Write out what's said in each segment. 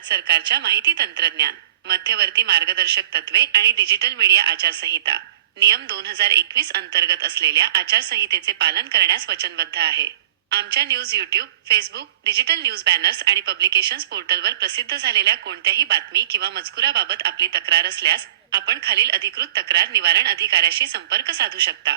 भारत सरकारच्या माहिती तंत्रज्ञान, मध्यवर्ती मार्गदर्शक तत्त्वे आणि डिजिटल मीडिया आचारसंहिता, नियम 2021 अंतर्गत असलेल्या आचारसंहितेचे पालन करण्यास वचनबद्ध आहे. आमच्या news YouTube, Facebook, digital news banners आणि पब्लिकेशन्स पोर्टलवर प्रसिद्ध झालेल्या कोणत्याही बातमी किंवा मजकुराबाबत आपली तक्रार असल्यास, आपण खालील अधिकृत तक्रार निवारण अधिकाऱ्याशी संपर्क साधू शकता.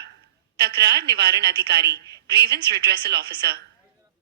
तक्रार निवारण अधिकारी, ग्रीव्हन्स रिड्रेसल ऑफिसर.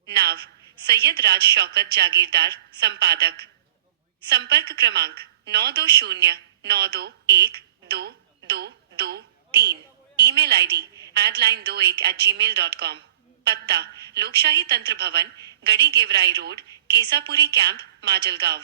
नाव: सय्यद राज शौकत जागीरदार, संपादक. संपर्क क्रमांक: 92092122223. Email ID: adline21@gmail.com. पत्ता: लोकशाही तंत्र भवन, गडी गेवराई रोड, केसापुरी कॅम्प, माजलगाव.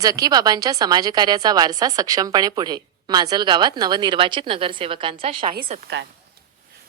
जकीबाबांच्या समाजकार्याचा वारसा सक्षमपणे पुढे. माजलगावात नवनिर्वाचित नगरसेवकांचा शाही सत्कार.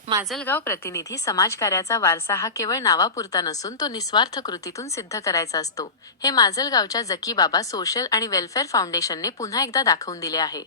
माजलगाव प्रतिनिधी समाजकार्याचा वारसा हा केवळ नावापुरता नसून तो निस्वार्थ कृतीतून सिद्ध करायचा असतो, हे माजलगावच्या जकीबाबा सोशल आणि वेलफेअर फाउंडेशनने पुन्हा एकदा दाखवून दिले आहे.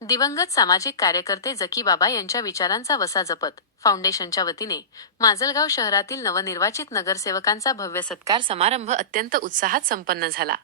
दिवंगत सामाजिक कार्यकर्ते जकीबाबा यांच्या विचारांचा वसा जपत, फाउंडेशनच्या वतीने माजलगाव शहरातील नवनिर्वाचित नगरसेवकांचा भव्य सत्कार समारंभ अत्यंत उत्साहात संपन्न झाला.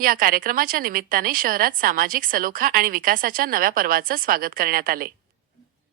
या कार्यक्रमाच्या निमित्ताने शहरात सामाजिक सलोखा आणि विकासाच्या नव्या पर्वाचं स्वागत करण्यात आले.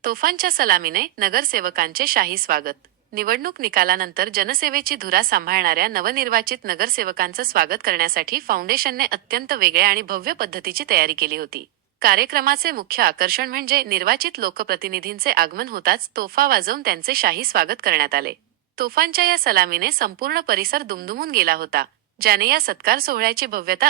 तोफांच्या सलामीने नगरसेवकांचे शाही स्वागत. निवडणूक निकालानंतर जनसेवेची धुरा सांभाळणाऱ्या नवनिर्वाचित नगरसेवकांचं स्वागत करण्यासाठी फाउंडेशनने अत्यंत वेगळ्या आणि भव्य पद्धतीची तयारी केली होती. कार्यक्रमाचे मुख्य आकर्षण म्हणजे निर्वाचित लोकप्रतिनिधींचे आगमन होताच तोफा वाजवून त्यांचे शाही स्वागत करण्यात आले. तोफांच्या या सलामीने संपूर्ण परिसर दुमदुमून गेला होता, ज्याने या सत्कार सोहळ्याची भव्यता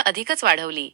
अधिकच वाढवली.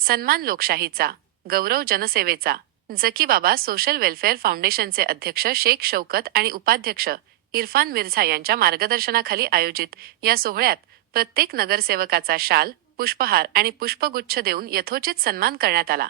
सन्मान लोकशाहीचा, गौरव जनसेवेचा. जकीबाबा सोशल वेलफेअर फाउंडेशनचे अध्यक्ष शेख शौकत आणि उपाध्यक्ष इरफान मिर्झा यांच्या मार्गदर्शनाखाली आयोजित या सोहळ्यात प्रत्येक नगरसेवकाचा शाल, पुष्पहार आणि पुष्पगुच्छ देऊन यथोचित सन्मान करण्यात आला.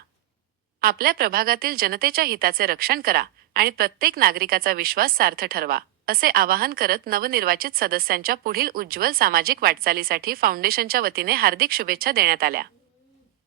आपल्या प्रभागातील जनतेच्या हिताचे रक्षण करा आणि प्रत्येक नागरिकाचा विश्वास सार्थ ठरवा, असे आवाहन करत नवनिर्वाचित सदस्यांच्या पुढील उज्ज्वल सामाजिक वाटचालीसाठी फाउंडेशनच्या वतीने हार्दिक शुभेच्छा देण्यात आल्या.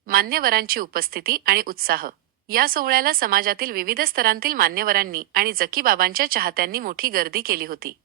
मान्यवरांची उपस्थिती आणि उत्साह. या सोहळ्याला समाजातील विविध स्तरांतील मान्यवरांनी आणि जकीबाबांच्या चाहत्यांनी मोठी गर्दी केली होती.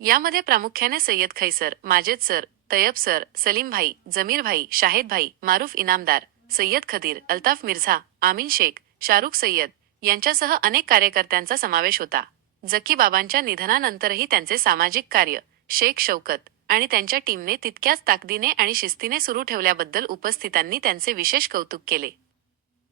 यामध्ये प्रामुख्याने सय्यद खैसर, माजेद सर, तय्यब सर, सलीम भाई, जमीर भाई, शाहेद भाई, मारूफ इनामदार, सय्यद खदीर, अल्ताफ मिर्झा, आमीन शेख, शाहरुख सय्यद यांच्यासह अनेक कार्यकर्त्यांचा समावेश होता. जकीबाबांच्या निधनानंतरही त्यांचे सामाजिक कार्य शेख शौकत आणि त्यांच्या टीमने तितक्याच ताकदीने आणि शिस्तीने सुरू ठेवल्याबद्दल उपस्थितांनी त्यांचे विशेष कौतुक केले.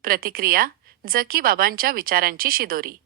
प्रतिक्रिया. जकीबाबांच्या विचारांची शिदोरी.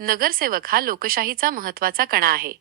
नगरसेवक हा लोकशाहीचा महत्त्वाचा कणा आहे.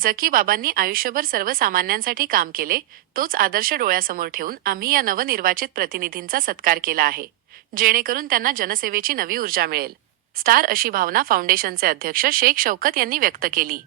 जकीबाबांनी आयुष्यभर सर्वसामान्यांसाठी काम केले, तोच आदर्श डोळ्यासमोर ठेवून आम्ही या नवनिर्वाचित प्रतिनिधींचा सत्कार केला आहे, जेणेकरून त्यांना जनसेवेची नवी ऊर्जा मिळेल. स्टार अशी भावना फाउंडेशनचे अध्यक्ष शेख शौकत यांनी व्यक्त केली.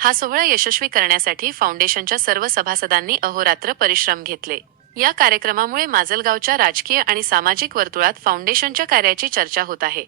हा सोहळा यशस्वी करण्यासाठी फाउंडेशनच्या सर्व सभासदांनी अहोरात्र परिश्रम घेतले. या कार्यक्रमामुळे माजलगावच्या राजकीय आणि सामाजिक वर्तुळात फाउंडेशनच्या कार्याची चर्चा होत आहे.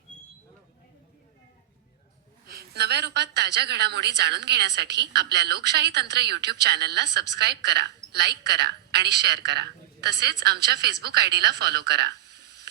नव्या रूपात ताज्या घडामोडी जाणून घेण्यासाठी आपल्या लोकशाही तंत्र यूट्यूब चॅनलला सबस्क्राईब करा, लाईक करा आणि शेअर करा. तसेच आमच्या फेसबुक आयडीला फॉलो करा.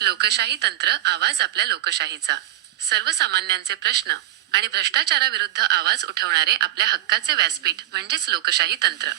लोकशाही तंत्र, आवाज आपल्या लोकशाहीचा. सर्वसामान्यांचे प्रश्न आणि भ्रष्टाचाराविरुद्ध आवाज उठवणारे आपल्या हक्काचे व्यासपीठ म्हणजेच लोकशाही तंत्र.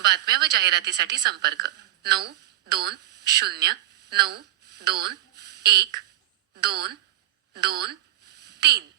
बातम्या व जाहिरातीसाठी संपर्क 9209212223.